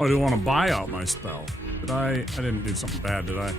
Oh, I do want to buy out my spell. Did I? I didn't do something bad, did I?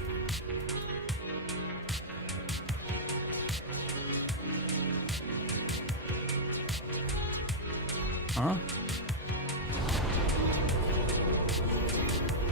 Huh?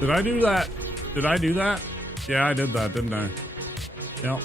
Did I do that? Did I do that? Yeah, I did that, didn't I? Yep.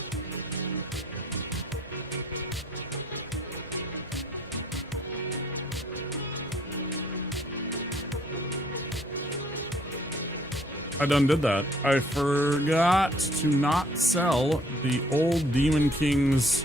I done did that. I forgot to not sell the old Demon King's.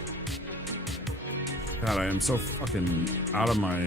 God, I am so fucking out of my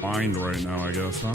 mind right now, I guess, huh?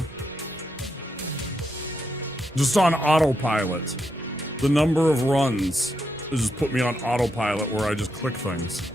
Just on autopilot. The number of runs just put me on autopilot where I just click things.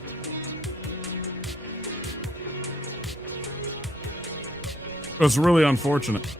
It's really unfortunate.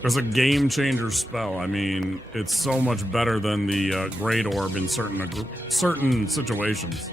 There's a game changer spell. I mean, it's so much better than the Great Orb in certain situations.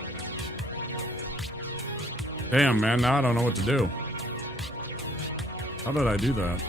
Damn, man, now I don't know what to do. How did I do that?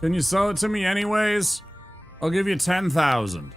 Can you sell it to me anyways? I'll give you 10,000.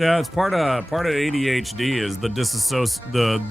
Yeah, it's part of ADHD is the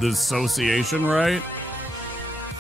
dissociation, right?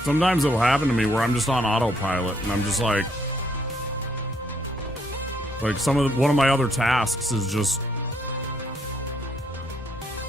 Sometimes it'll happen to me where I'm just on autopilot and I'm just like one of my other tasks is just.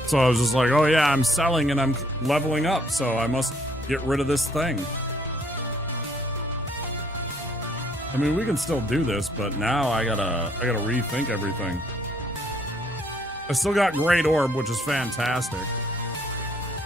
So I was just like, oh yeah, I'm selling and I'm leveling up, so I must get rid of this thing. I mean, we can still do this, but now I gotta rethink everything. I still got Great Orb, which is fantastic.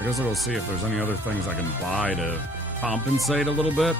I guess I'll go see if there's any other things I can buy to compensate a little bit.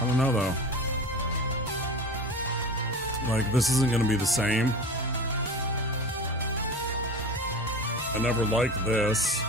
I don't know, though. Like, this isn't going to be the same. I never liked this.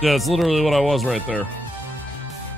Yeah, it's literally what I was right there.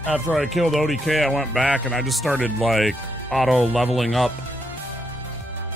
After I killed ODK, I went back and I just started, like, auto-leveling up.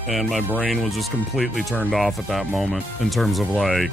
And my brain was just completely turned off at that moment in terms of, like,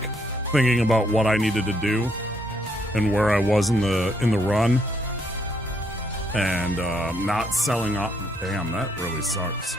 thinking about what I needed to do and where I was in the run. And not selling off. Damn, that really sucks.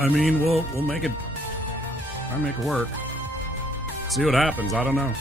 I mean, we'll make it. I make it work. See what happens. I don't know.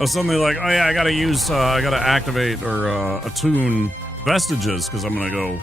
Oh, suddenly like, oh yeah, I gotta activate or attune vestiges because I'm gonna go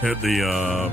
hit the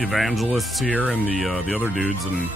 evangelists here and the other dudes, and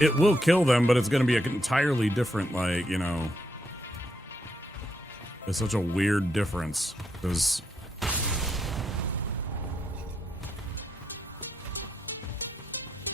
it will kill them, but it's gonna be an entirely different, like, you know. It's such a weird difference because.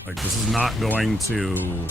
Like, this is not going to...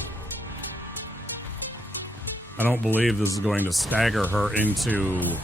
I don't believe this is going to stagger her into...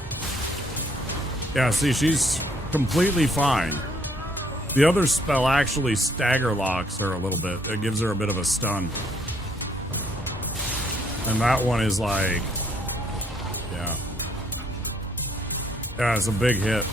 Yeah, see, she's completely fine. The other spell actually stagger locks her a little bit. It gives her a bit of a stun. And that one is like... Yeah. Yeah, it's a big hit.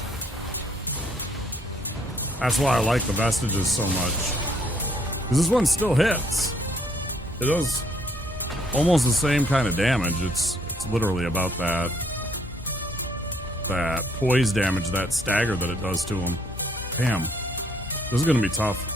That's why I like the vestiges so much. Because this one still hits. It does almost the same kind of damage. It's literally about that poise damage, that stagger that it does to him. Damn. This is going to be tough.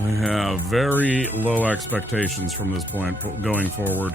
I have very low expectations from this point going forward.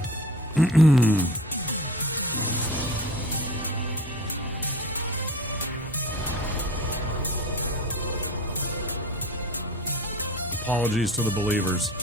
Apologies to the believers.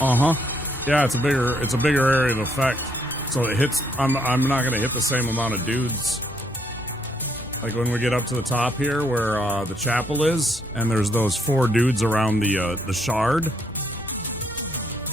Uh-huh. Yeah, it's a bigger area of effect. So it hits I'm not gonna hit the same amount of dudes. Like when we get up to the top here where the chapel is, and there's those 4 dudes around the shard.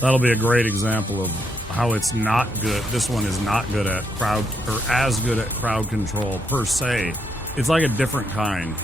That'll be a great example of how it's not good. This one is not good at crowd, or as good at crowd control per se. It's like a different kind.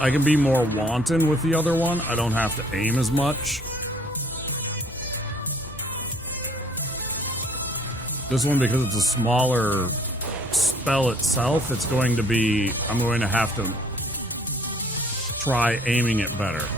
I can be more wanton with the other one. I don't have to aim as much. This one, because it's a smaller spell itself, it's going to be... I'm going to have to try aiming it better.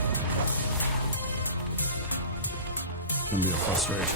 It's going to be a frustration.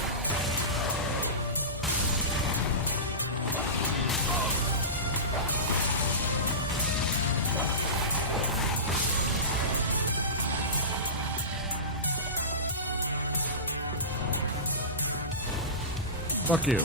Fuck you.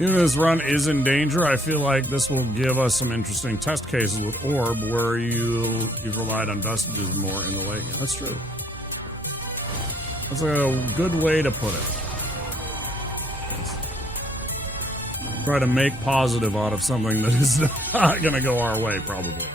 Even though this run is in danger, I feel like this will give us some interesting test cases with Orb where you've relied on vestiges more in the late game. That's true. That's a good way to put it. Try to make positive out of something that is not going to go our way, probably.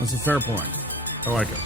That's a fair point. I like it.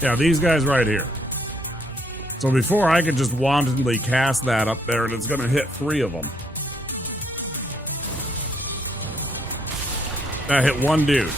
Yeah, these guys right here. So before, I could just wantonly cast that up there, and it's going to hit 3 of them. That hit 1 dude.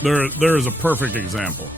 There is a perfect example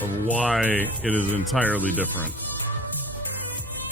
of why it is entirely different.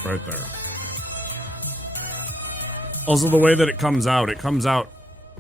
Right there. Also, the way that it comes out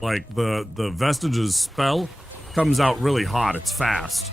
like the Vestiges spell comes out really hot. It's fast.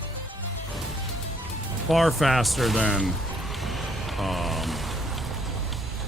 Far faster than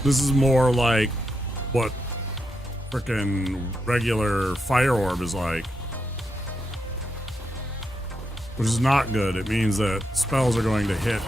this is more like what frickin' regular Fire Orb is like. Which is not good. It means that spells are going to hit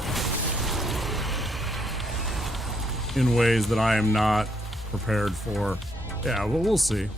in ways that I am not prepared for. Yeah, well, we'll see.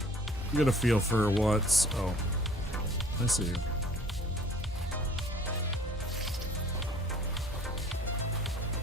Get a feel for what's... Oh, I see you.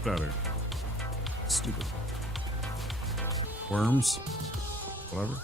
Better. Stupid. Worms? Whatever.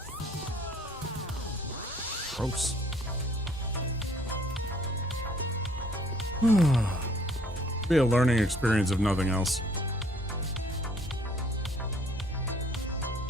Gross. Be a learning experience if nothing else.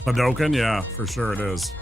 Hadouken? Yeah, for sure it is.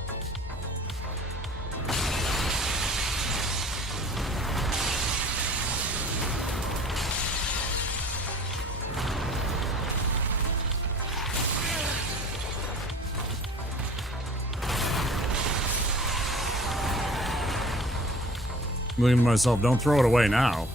I'm thinking to myself, don't throw it away now.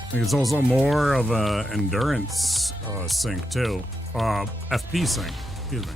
I think it's also more of a endurance sync too. FP sync, excuse me.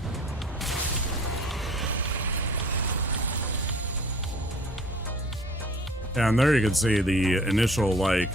And there you can see the initial, like,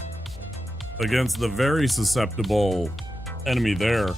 against the very susceptible enemy there,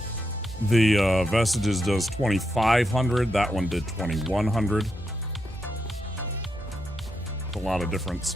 the Vestiges does 2,500, that one did 2,100. It's a lot of difference.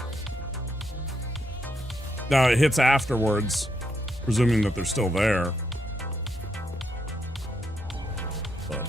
Now it hits afterwards, presuming that they're still there. But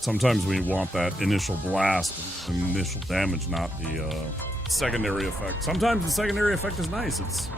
sometimes we want that initial blast, initial damage, not the secondary effect. Sometimes the secondary effect is nice. It's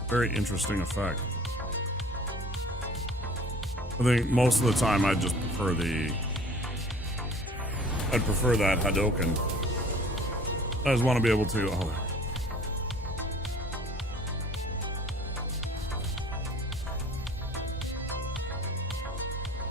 a very interesting effect. I think most of the time I just prefer I'd prefer that Hadouken. I just want to be able to... Oh,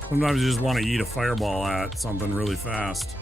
Sometimes you just want to eat a fireball at something really fast.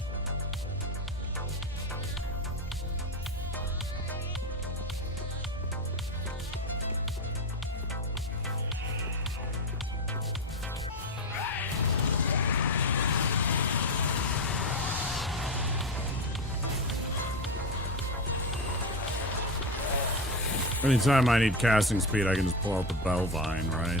Anytime I need casting speed, I can just pull out the bell vine, right?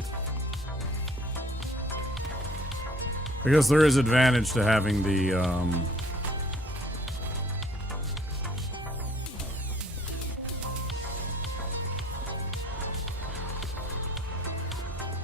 I guess there is advantage to having the,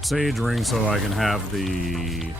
Sage Ring, so I can have the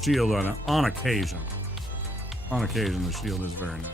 shield on occasion. On occasion, the shield is very nice.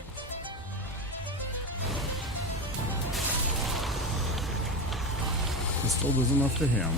It still does enough to him.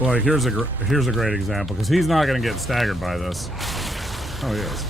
Like, here's a great example, because he's not going to get staggered by this. Oh, he is.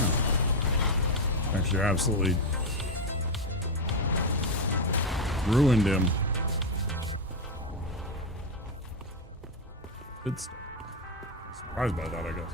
Oh. Actually, absolutely ruined him. It's surprised by that, I guess.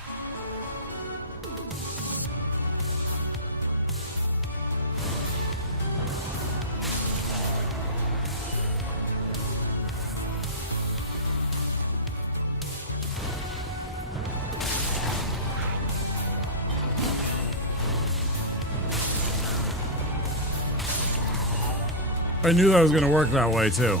I knew that was going to work that way, too.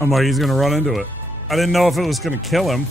I'm like, he's going to run into it. I didn't know if it was going to kill him.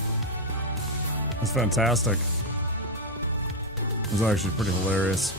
That's fantastic. It was actually pretty hilarious.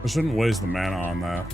I shouldn't waste the mana on that.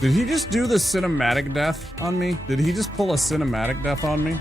Did he just do the cinematic death on me? Did he just pull a cinematic death on me?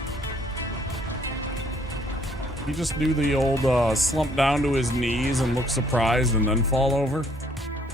He just do the old slump down to his knees and look surprised and then fall over?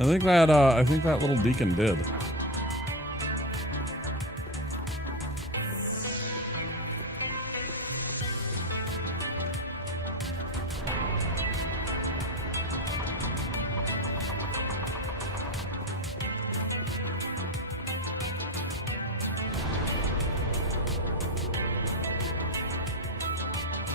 I think that little deacon did.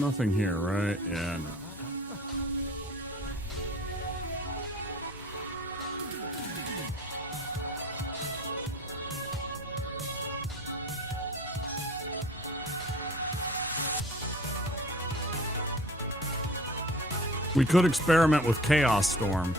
Nothing here, right? Yeah, no. We could experiment with Chaos Storm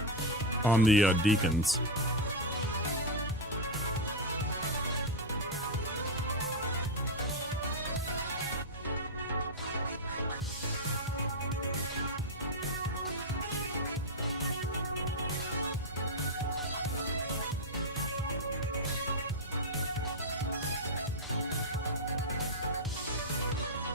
on the deacons.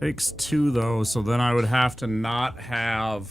Takes 2 though, so then I would have to not have...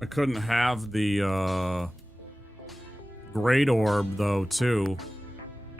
I couldn't have the Great Orb though too.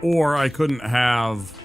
Or I couldn't have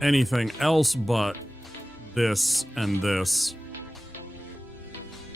anything else but this and this.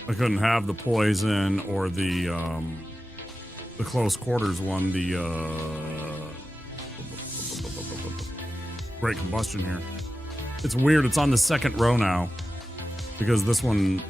I couldn't have the poison or the close quarters one, the Great Combustion here. It's weird, it's on the second row now. Because this one...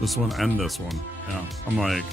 This one and this one. Yeah. I'm like...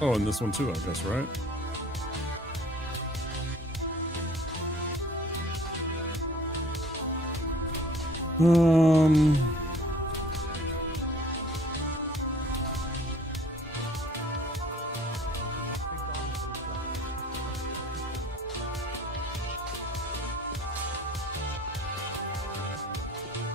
Oh, and this one too, I guess, right?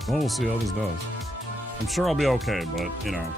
Well, we'll see how this does. I'm sure I'll be okay, but, you know.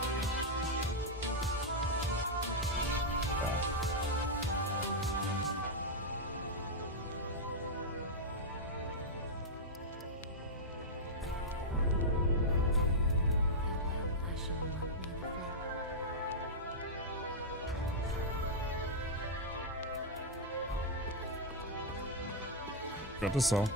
Got to sell.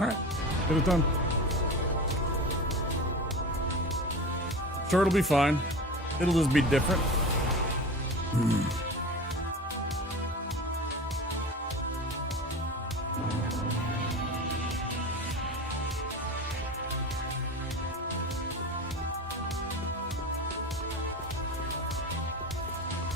Alright, get it done. Sure, it'll be fine. It'll just be different.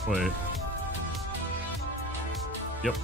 Wait. Yep.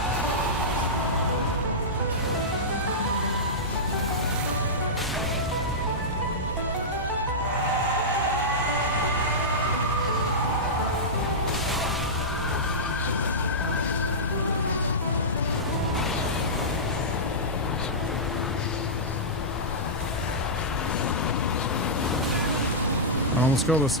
on, let's go this.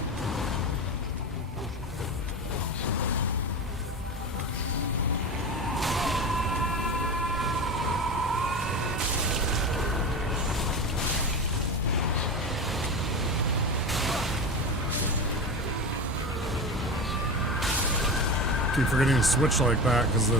Keep forgetting to switch like that because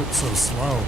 it's so slow.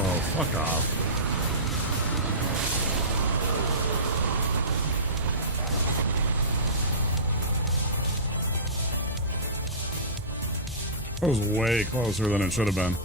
Oh, fuck off. That was way closer than it should have been.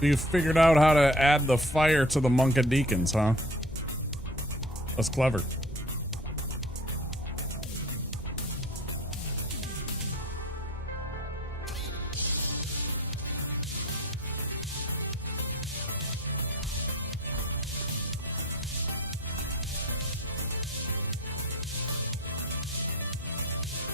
You figured out how to add the fire to the Monkadecans, huh? That's clever.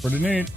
Pretty neat.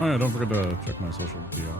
Oh yeah, don't forget to check my social media.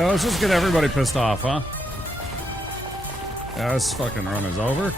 Yeah, let's just get everybody pissed off, huh? Yeah, this fucking run is over.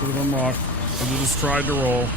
Could have unlocked. Could have just tried to roll.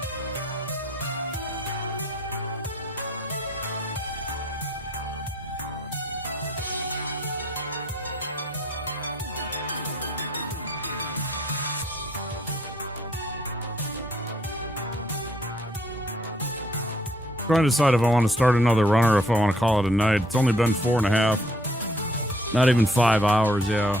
Trying to decide if I want to start another run or if I want to call it a night. It's only been 4.5. Not even 5 hours, yeah.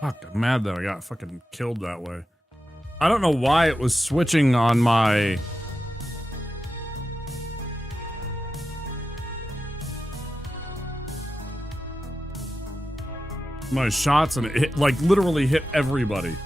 Fuck, I'm mad that I got fucking killed that way. I don't know why it was switching on my... my shots, and it hit, like, literally hit everybody.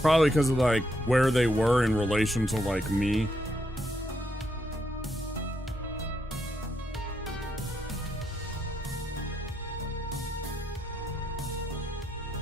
Probably because of, like, where they were in relation to, like, me.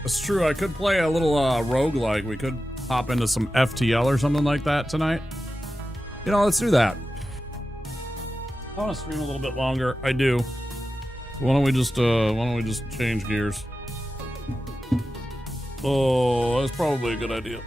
It's true, I could play a little, roguelike. We could hop into some FTL or something like that tonight. You know, let's do that. I want to stream a little bit longer. I do. Why don't we just change gears? Oh, that's probably a good idea.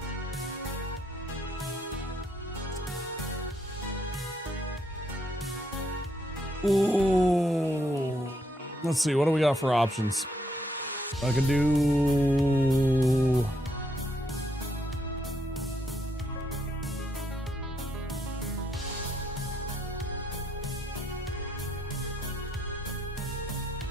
Ooh. Let's see, what do we got for options? I could do...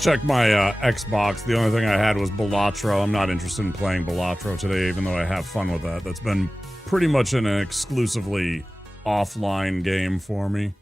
Check my Xbox. The only thing I had was Balatro. I'm not interested in playing Balatro today, even though I have fun with that. That's been pretty much an exclusively offline game for me.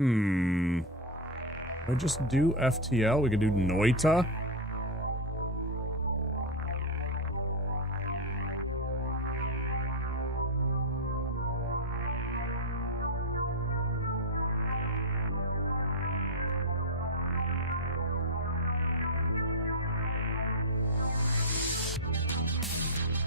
I just do FTL? We could do Noita.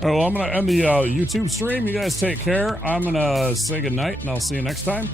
All right, well, I'm going to end the YouTube stream. You guys take care. I'm going to say goodnight, and I'll see you next time.